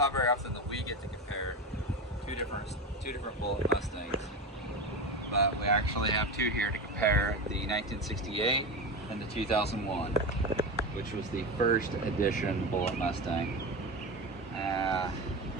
not very often that we get to compare two different Bullitt Mustangs, but we actually have two here to compare: the 1968 and the 2001, which was the first edition Bullitt Mustang.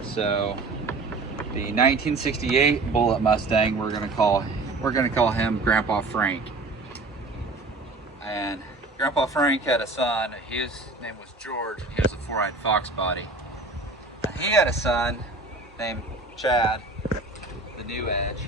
So the 1968 Bullitt Mustang, we're gonna call him Grandpa Frank. And Grandpa Frank had a son. His name was George. He was a 4-eyed fox body. He had a son named Chad, the New Edge.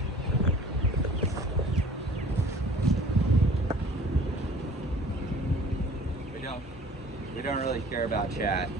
We don't really care about Chad.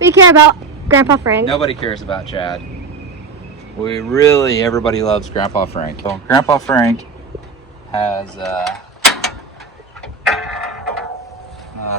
We care about Grandpa Frank. Nobody cares about Chad. Everybody loves Grandpa Frank. So Grandpa Frank has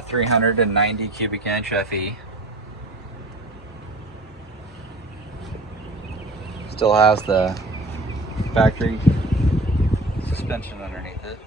390 cubic inch FE. Still has the factory suspension underneath it.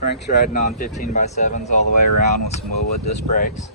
Frank's riding on 15x7s all the way around with some Willwood disc brakes.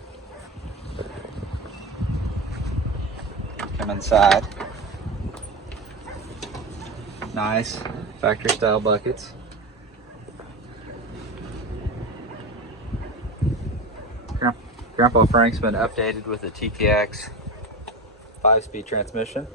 Come inside. Nice factory style buckets. Grandpa Frank's been updated with a TKX 5-speed transmission.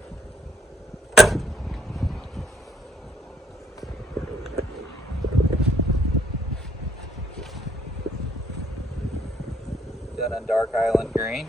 Done on dark island green.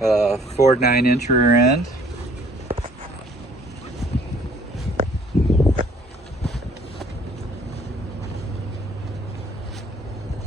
Ford 9-inch rear end.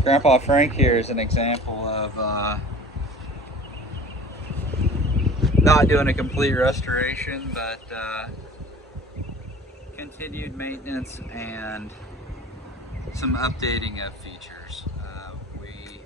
Grandpa Frank here is an example of not doing a complete restoration, but continued maintenance and some updating of features. We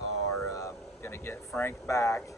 are going to get Frank back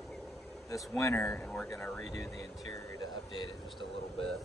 this winter, and we're going to redo the interior to update it just a little bit.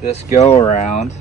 This go-around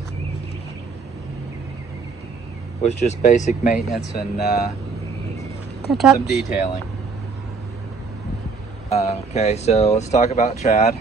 was just basic maintenance and some detailing. Okay, so let's talk about Chad.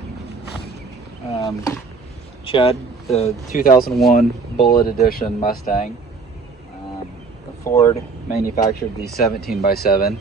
Chad, the 2001 Bullitt Edition Mustang. Ford manufactured these 17x7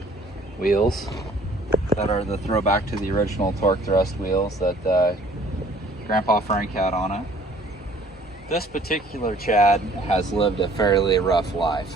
wheels that are the throwback to the original torque thrust wheels that Grandpa Frank had on it. This particular Chad has lived a fairly rough life,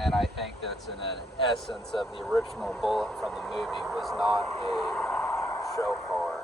and I think that's in an essence of the original Bullitt from the movie was not a show car,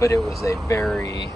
but it was a very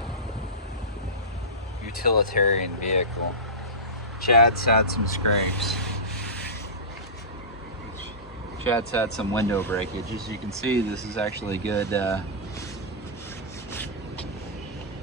utilitarian vehicle. Chad's had some scrapes. Chad's had some window breakage. As you can see, this is actually good.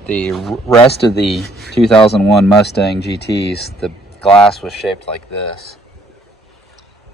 The rest of the 2001 Mustang GTs, the glass was shaped like this,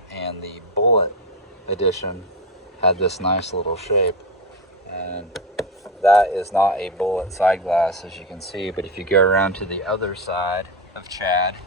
and the Bullitt Edition had this nice little shape, and that is not a Bullitt side glass, as you can see. But if you go around to the other side of Chad,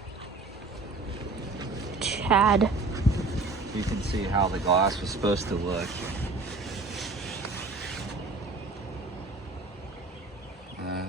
you can see how the glass was supposed to look.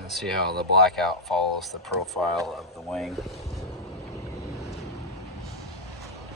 See how the blackout follows the profile of the wing.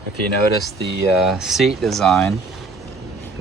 If you notice, the seat design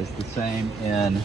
is the same in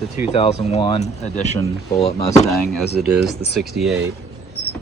the 2001 edition Bullitt Mustang as it is the 68.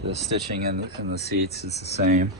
The stitching in the seats is the same.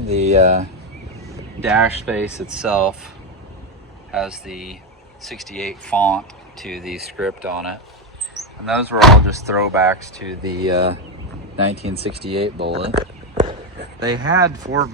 The dash space itself has the 68 font to the script on it, and those were all just throwbacks to the 1968 Bullitt. They had four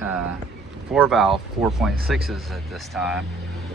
valve 4.6s at this time,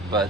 but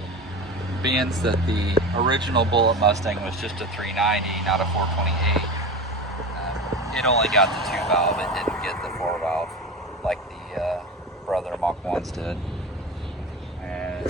being that the original Bullitt Mustang was just a 390, not a 428, it only got the 2 valve. It didn't get the 4 valve like the brother Mach 1s did. And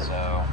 so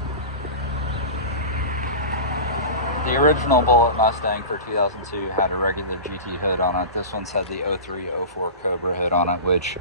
Mustang for 2002 had a regular GT hood on it. This one's had the 03-04 Cobra hood on it, which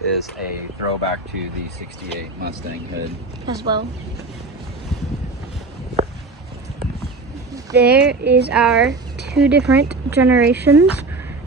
is a throwback to the 68 Mustang hood. As well. There is our two different generations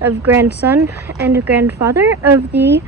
of grandson and grandfather of the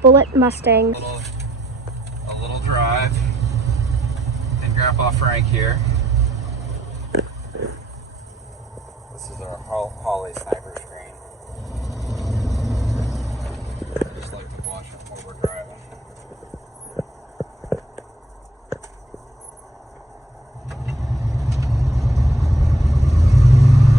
Bullitt Mustangs. A little drive. And Grandpa Frank here. This is our Holly sniper screen. I just like to watch it while we're driving.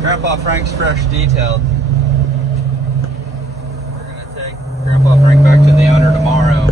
Grandpa Frank's fresh detailed. We're gonna take Grandpa Frank back to the owner tomorrow. I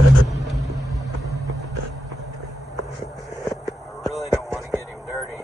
really don't want to get him dirty,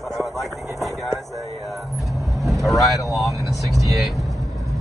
but I would like to give you guys a ride along in the 68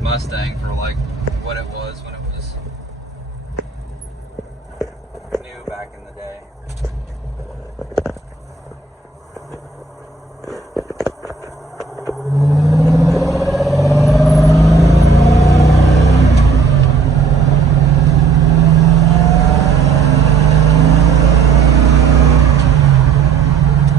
Mustang for like what it was when it was new back in the day.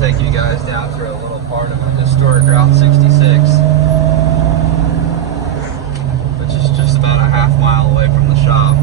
Take you guys down through a little part of a historic Route 66, which is just about a half-mile away from the shop.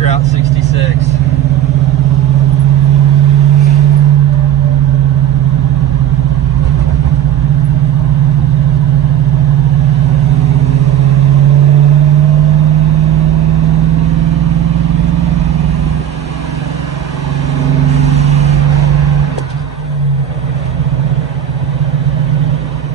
Route 66.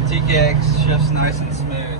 TKX shifts nice and smooth.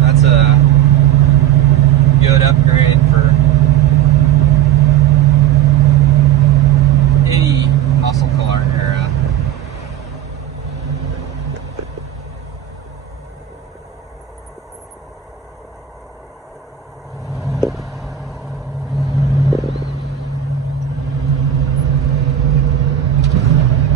That's a good upgrade for any muscle car era.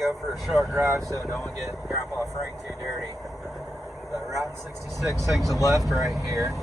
go for a short drive so don't get Grandpa Frank too dirty. That Route 66 takes a left right here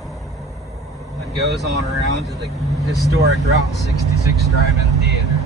and goes on around to the historic Route 66 Drive-In Theater.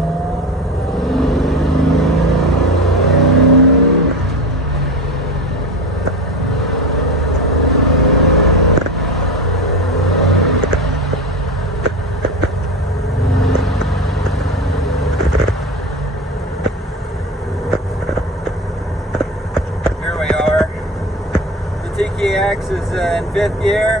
TKX is in 5th gear,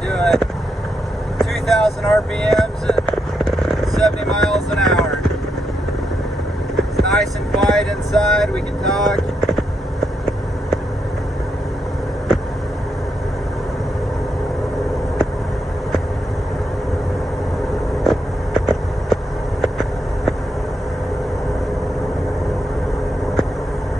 doing 2,000 RPMs at 70 miles an hour. It's nice and quiet inside, we can talk.